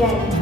pembagian.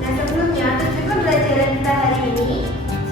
Nah, sebelumnya tujuan pembelajaran kita hari ini,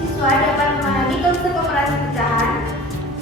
siswa dapat memahami konsep operasi pecahan,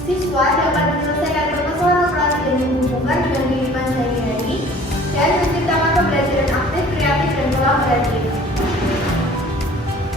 siswa dapat menyelesaikan permasalahan operasi yang menghubungkan dengan kehidupan sehari-hari, dan menciptakan pembelajaran aktif, kreatif, dan kolaboratif.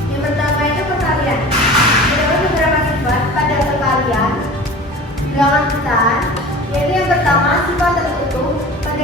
Yang pertama itu perkalian. Terdapat beberapa sifat pada perkalian bilangan pecahan, yaitu yang pertama sifat tertutup pada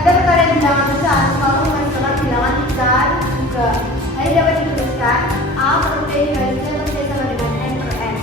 perkalian bilangan pecahan selalu menghasilkan bilangan pecahan juga. Hanya dapat dituliskan A per B dikali C per C sama dengan N per N.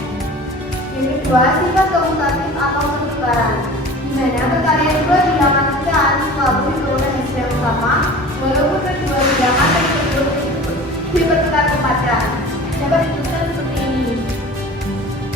Yang kedua, sifat komutatif atau pertukaran, di mana perkalian dua bilangan pecahan selalu diperoleh hasil yang sama walaupun kedua bilangan tersebut dipertukar kepada. Dapat dituliskan seperti ini.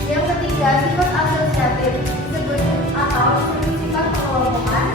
Yang ketiga, sifat asosiatif disebut atau disebut sifat pengelompokan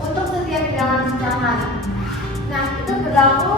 untuk setiap bilangan pecahan. Nah, itu berlaku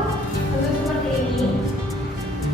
seperti ini.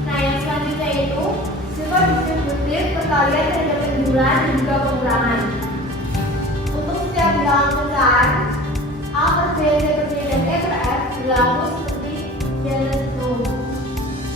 Nah, yang selanjutnya itu sifat distributif perkalian terhadap penjualan dan juga pengurangan. Untuk setiap bilangan pecahan A per B, C per D, dan E per F berlaku seperti di atas itu.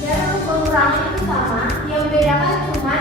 Dan untuk pengurangan itu sama, yang membedakan cuma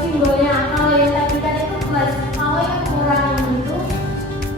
simbolnya. Kalau yang tadi kan itu plus, kalau yang pengurangan itu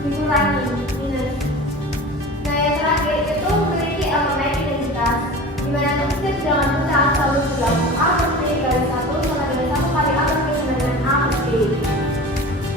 dikurangi minus. Nah, yang terakhir itu memiliki elemen identitas, di mana untuk setiap bilangan pecahan selalu berlaku A per B dikali 1 sama dengan 1 kali A per B sama dengan A per B.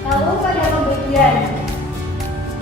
Lalu pada pembagian,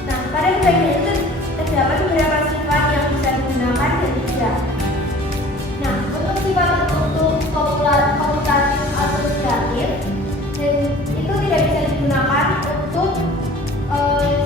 nah pada pembagian itu terdapat beberapa sifat yang bisa digunakan dan tidak. Nah, untuk sifat tertutup, komutatif, asosiatif, dan itu tidak bisa digunakan untuk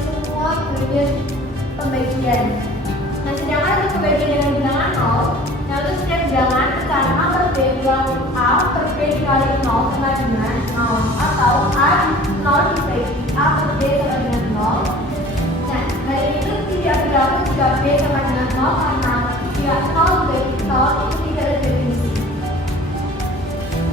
semua bagian pembagian. Nah, sedangkan untuk pembagian dengan bilangan 0, nah untuk setiap bilangan pecahan A per B bilangan A per B dikali 0 sama dengan 0, atau A 0 dibagi A per B sama dengan 0. Nah, hal itu tidak berlaku jika B sama dengan 0 karena jika 0 dibagi 0 itu tidak ada definisi.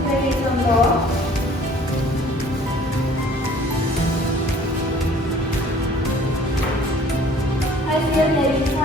Sebagai contoh, hasil dari 1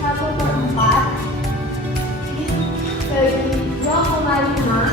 per 4 dibagi 2,5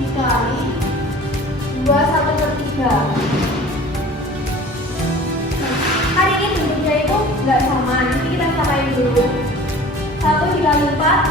dikali 1 per 3. Hari ini bentuknya itu nggak sama, jadi kita samain dulu. 1 dikali 4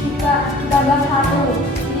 ditambah 1,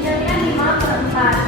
jadi nanti kan 5 per 4.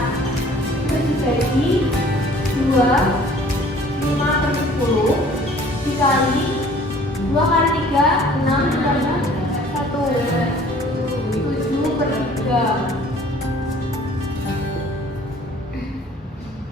Terus dibagi 2, 5 per 10 dikali 2 kali 3, 6 ditambah 1, 7 per 3.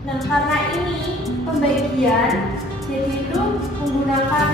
Nah, karena ini pembagian, jadi itu menggunakan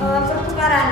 pertukaran.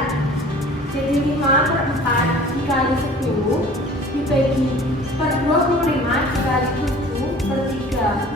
Jadi 5 per 4 dikali 10 dibagi per 25 dikali 7 per 3.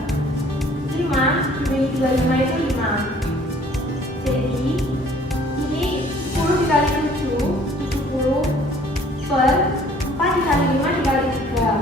5 dibagi 25 itu 5. Jadi ini 10 dikali 7, 70 per 4 dikali 5 dikali 3.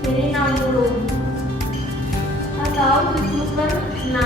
Jadi 60. Atau 7 per 6.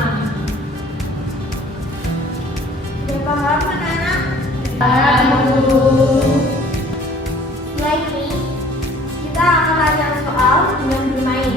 Sudah paham anak-anak? Setelah ini kita akan belajar soal dengan bermain.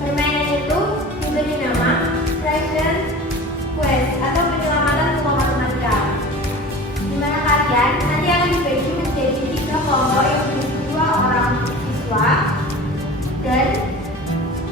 Permainan itu diberi nama Fraction Quest atau penyelamatan kelompok matematika, di mana kalian nanti akan dibagi menjadi 3 kelompok yang berisi 2 orang siswa, dan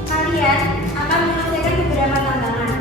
kalian akan menyelesaikan beberapa tantangan.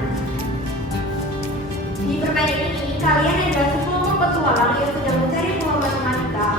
Di permainan ini kalian adalah sekelompok petualang yang sedang mencari pulau matematika.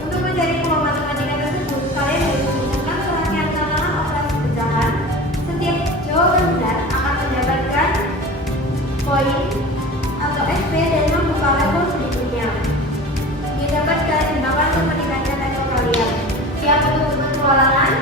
Untuk mencari pulau matematika tersebut, kalian harus menyelesaikan serangkaian tantangan operasi pecahan. Setiap jawaban benar akan mendapatkan poin atau SP dan membuka level berikutnya. Ini dapat kalian gunakan untuk meningkatkan level kalian. Siap untuk berpetualangan?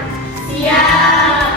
Siap!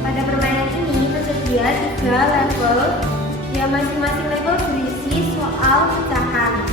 Pada permainan ini tersedia 3 level, yang masing-masing level berisi soal pecahan.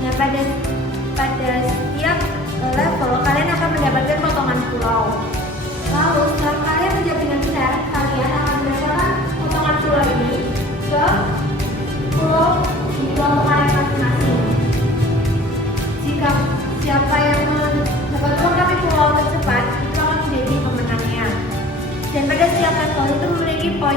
Nah, pada setiap level kalian akan mendapatkan potongan pulau. Lalu setelah kalian menjawab dengan benar, kalian akan mendapatkan potongan pulau ini ke pulau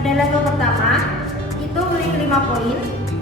Pada level pertama itu memiliki 5 poin,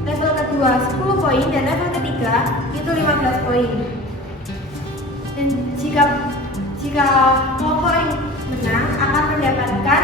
level kedua 10 poin, dan level ketiga itu 15 poin. Dan jika kelompok yang menang akan mendapatkan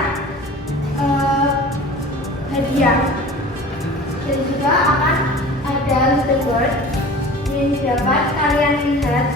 hadiah, dan juga akan ada leaderboard yang dapat kalian lihat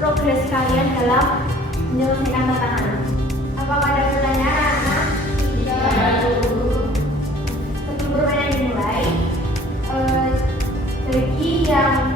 progres kalian dalam menyelesaikan tantangan. Apakah ada pertanyaan anak-anak? Sebelum permainan dimulai, bagi yang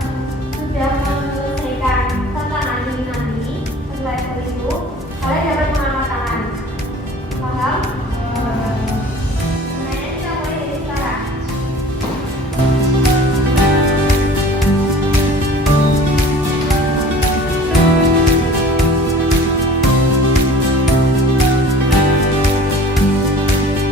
sudah menyelesaikan tantangan ini nanti setelah itu, kalian dapat mengangkat tangan. Paham? Permainan kita mulai dari sekarang.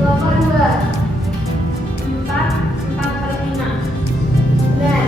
Kelompok 2 4/5 dan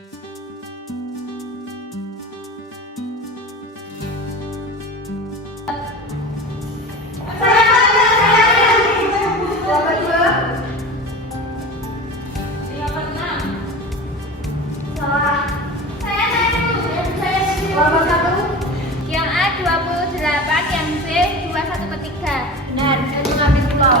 Yang A 28, yang B 21/3. benar, saya mengambil pulau.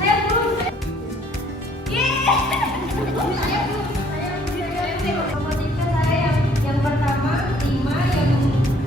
Saya belum. Nomor 3 saya yang pertama 5, yang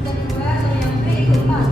kedua atau yang B itu 4.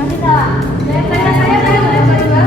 Masih salah. Saya nomor 2.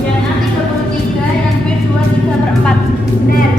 Yang A 33, yang B 23/4. Benar.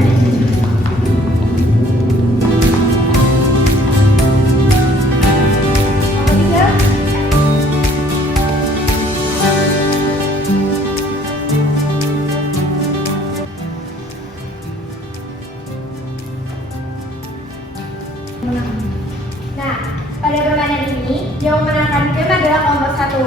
Nah, pada permainan ini yang memenangkan game adalah kelompok 1.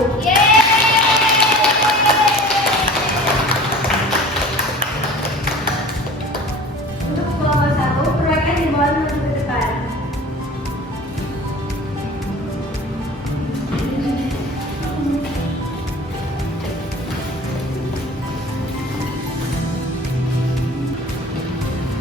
Untuk kelompok 1, perwakilan dibawa menuju ke depan.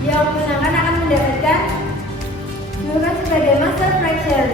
Yang memenangkan akan mendapatkan julukan sebagai Master Fraction.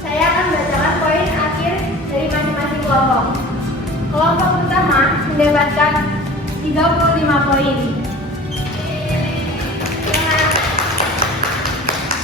Saya akan membacakan poin akhir dari masing-masing kelompok. Kelompok pertama mendapatkan 35 poin.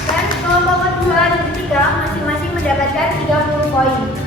Dan kelompok kedua dan ketiga masing-masing mendapatkan 30 poin.